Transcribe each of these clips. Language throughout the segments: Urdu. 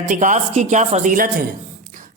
اعتکاف کی کیا فضیلت ہے؟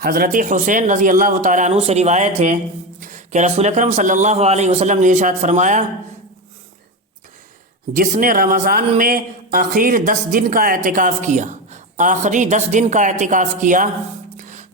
حضرت حسین رضی اللہ تعالیٰ عنہ سے روایت ہے کہ رسول اکرم صلی اللہ علیہ وسلم نے ارشاد فرمایا، جس نے رمضان میں آخری 10 دن کا اعتکاف کیا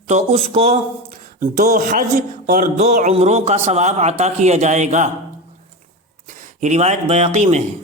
تو اس کو 2 حج اور 2 عمروں کا ثواب عطا کیا جائے گا۔ یہ روایت بیہقی میں ہے۔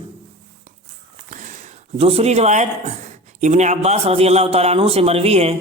دوسری روایت ابن عباس رضی اللہ تعالیٰ عنہ سے مروی ہے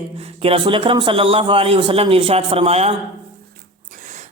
کہ رسول اکرم صلی اللہ علیہ وسلم نے ارشاد فرمایا،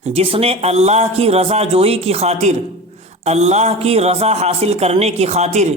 جس نے اللہ کی رضا جوئی کی خاطر، اللہ کی رضا حاصل کرنے کی خاطر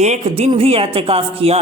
1 دن بھی اعتکاف کیا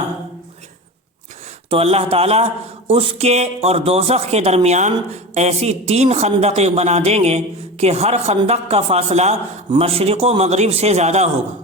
تو اللہ تعالیٰ اس کے اور دوزخ کے درمیان ایسی 3 خندقیں بنا دیں گے کہ ہر خندق کا فاصلہ مشرق و مغرب سے زیادہ ہوگا۔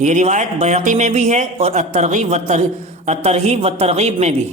یہ روایت بیہقی میں بھی ہے اور الترغیب والترغیب میں بھی۔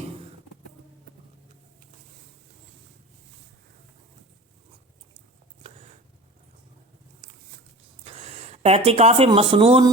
اعتکاف مسنون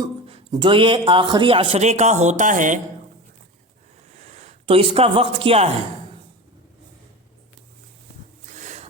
جو یہ آخری عشرے کا ہوتا ہے تو اس کا وقت کیا ہے؟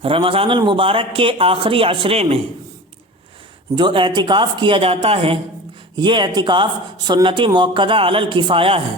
رمضان المبارک کے آخری عشرے میں جو اعتکاف کیا جاتا ہے یہ اعتکاف سنتی مؤکدہ علی الکفایہ ہے،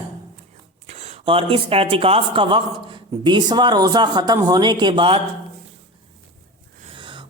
اور اس اعتکاف کا وقت 20واں روزہ ختم ہونے کے بعد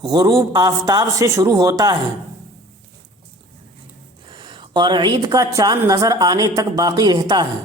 غروب آفتاب سے شروع ہوتا ہے اور عید کا چاند نظر آنے تک باقی رہتا ہے۔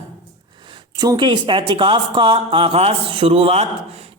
چونکہ اس اعتکاف کا آغاز شروعات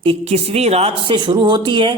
21ویں رات سے شروع ہوتی ہے،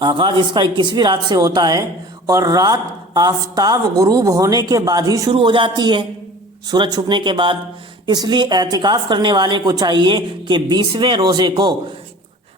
آغاز اس کا 21ویں رات سے ہوتا ہے اور رات آفتاب غروب ہونے کے بعد ہی شروع ہو جاتی ہے، سورج چھپنے کے بعد۔ اس لیے اعتکاف کرنے والے کو چاہیے کہ 20ویں روزے کو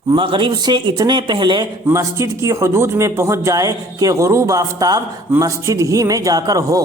مغرب سے اتنے پہلے مسجد کی حدود میں پہنچ جائے کہ غروب آفتاب مسجد ہی میں جا کر ہو۔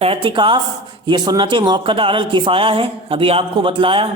اعتکاف یہ سنت مؤکدہ علی الکفایہ ہے، ابھی آپ کو بتلایا۔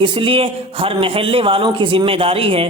اس لیے ہر محلے والوں کی ذمہ داری ہے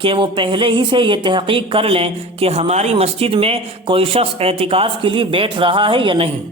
کہ وہ پہلے ہی سے یہ تحقیق کر لیں کہ ہماری مسجد میں کوئی شخص اعتکاف کے لیے بیٹھ رہا ہے یا نہیں۔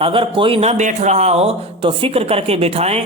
اگر کوئی نہ بیٹھ رہا ہو تو فکر کر کے بٹھائیں۔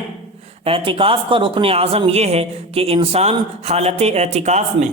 اعتکاف کا رکن اعظم یہ ہے کہ انسان حالت اعتکاف میں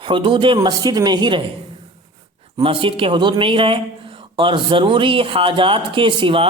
حدود مسجد میں ہی رہے، مسجد کے حدود میں ہی رہے، اور ضروری حاجات کے سوا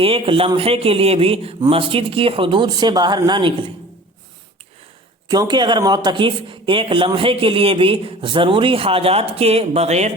1 لمحے کے لیے بھی مسجد کی حدود سے باہر نہ نکلے، کیونکہ اگر معتکف 1 لمحے کے لیے بھی ضروری حاجات کے بغیر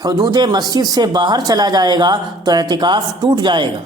حدود مسجد سے باہر چلا جائے گا تو اعتکاف ٹوٹ جائے گا۔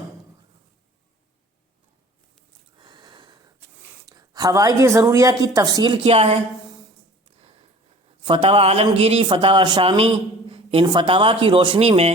حوائج ضروریہ کی تفصیل کیا ہے؟ فتاوی عالمگیری، فتاوی شامی، ان فتاوی کی روشنی میں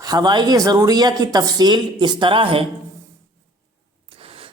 حوائج ضروریہ کی تفصیل اس طرح ہے۔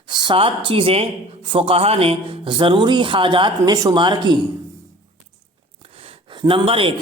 7 چیزیں فقہا نے ضروری حاجات میں شمار کی۔ نمبر 1،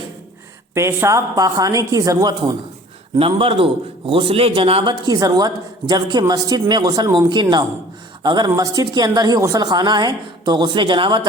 پیشاب پاخانے کی ضرورت ہونا۔ نمبر 2، غسل جنابت کی ضرورت جبکہ مسجد میں غسل ممکن نہ ہو۔ اگر مسجد کے اندر ہی غسل خانہ ہے تو غسل جنابت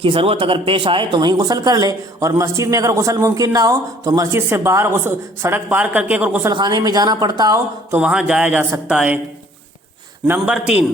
کی ضرورت اگر پیش آئے تو وہیں غسل کر لے، اور مسجد میں اگر غسل ممکن نہ ہو تو مسجد سے باہر سڑک پار کر کے اگر غسل خانے میں جانا پڑتا ہو تو وہاں جایا جا سکتا ہے۔ نمبر 3،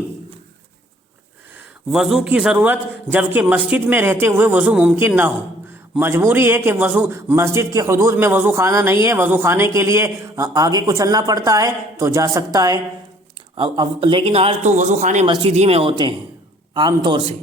وضو کی ضرورت جبکہ مسجد میں رہتے ہوئے وضو ممکن نہ ہو۔ مجبوری ہے کہ مسجد کی حدود میں وضو خانہ نہیں ہے، وضو خانے کے لیے آگے کو چلنا پڑتا ہے تو جا سکتا ہے، لیکن آج تو وضو خانے مسجد ہی میں ہوتے ہیں عام طور سے۔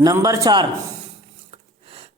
نمبر 4،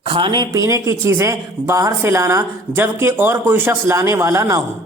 کھانے پینے کی چیزیں باہر سے لانا جبکہ اور کوئی شخص لانے والا نہ ہو۔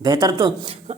بہتر تو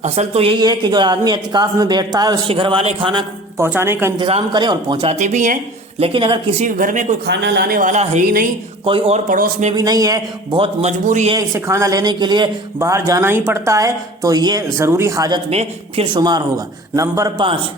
اصل تو یہی ہے کہ جو آدمی اعتکاف میں بیٹھتا ہے اس کے گھر والے کھانا پہنچانے کا انتظام کریں، اور پہنچاتے بھی ہیں، لیکن اگر کسی گھر میں کوئی کھانا لانے والا ہے ہی نہیں، کوئی اور پڑوس میں بھی نہیں ہے، بہت مجبوری ہے اسے کھانا لینے کے لیے باہر جانا ہی پڑتا ہے، تو یہ ضروری حاجت میں پھر شمار ہوگا۔ نمبر 5،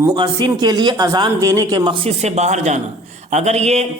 مؤذن کے لیے اذان دینے کے مقصد سے باہر جانا۔ اگر یہ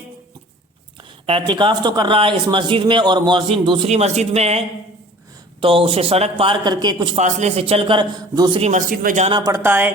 اعتکاف تو کر رہا ہے اس مسجد میں اور مؤذن دوسری مسجد میں ہے تو اسے سڑک پار کر کے کچھ فاصلے سے چل کر دوسری مسجد میں جانا پڑتا ہے۔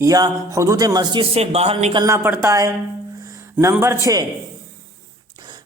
یا حدود مسجد سے باہر نکلنا پڑتا ہے۔ نمبر 6،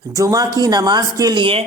جمعہ کی نماز کے لیے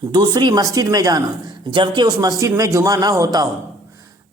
دوسری مسجد میں جانا جبکہ اس مسجد میں جمعہ نہ ہوتا ہو۔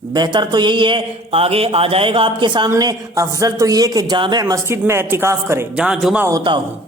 بہتر تو یہی ہے، آگے آ جائے گا آپ کے سامنے، افضل تو یہ کہ جامع مسجد میں اعتکاف کرے جہاں جمعہ ہوتا ہو۔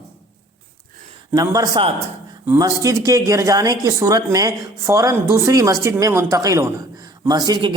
نمبر 7، مسجد کے گر جانے کی صورت میں فوراً دوسری مسجد میں منتقل ہونا۔ مسجد کے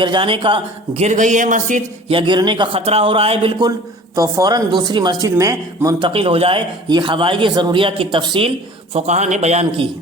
گر گئی ہے مسجد یا گرنے کا خطرہ ہو رہا ہے بالکل، تو فوراً دوسری مسجد میں منتقل ہو جائے۔ یہ حوائج ضروریہ کی تفصیل فقہا نے بیان کی۔